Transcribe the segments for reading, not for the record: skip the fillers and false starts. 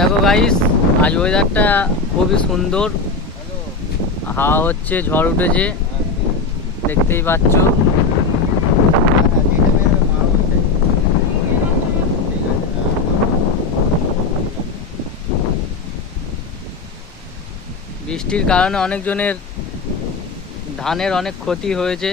দেখো গাইস, আজ ওয়েদারটা খুবই সুন্দর। হাওয়া হচ্ছে, ঝড় উঠেছে, দেখতেই পাচ্ছ। বৃষ্টির কারণে অনেকজনের ধানের অনেক ক্ষতি হয়েছে।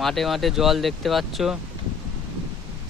মাঠে মাঠে জল দেখতে পাচ্ছ,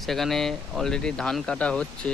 সেখানে অলরেডি ধান কাটা হচ্ছে।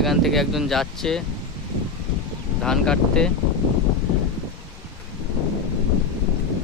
এখান থেকে একজন যাচ্ছে ধান কাটতে।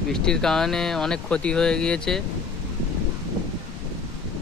বৃষ্টির কারণে অনেক ক্ষতি হয়ে গিয়েছে,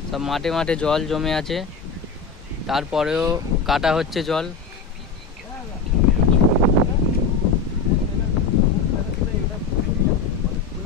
সব মাঠে মাঠে জল জমে আছে, তারপরেও কাটা হচ্ছে জল।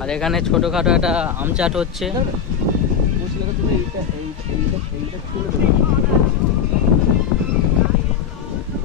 আর এখানে ছোটখাটো একটা আম চাষ হচ্ছে।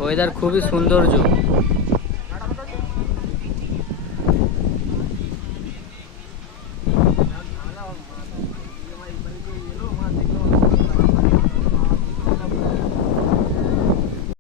ওয়েদার খুবই সৌন্দর্য।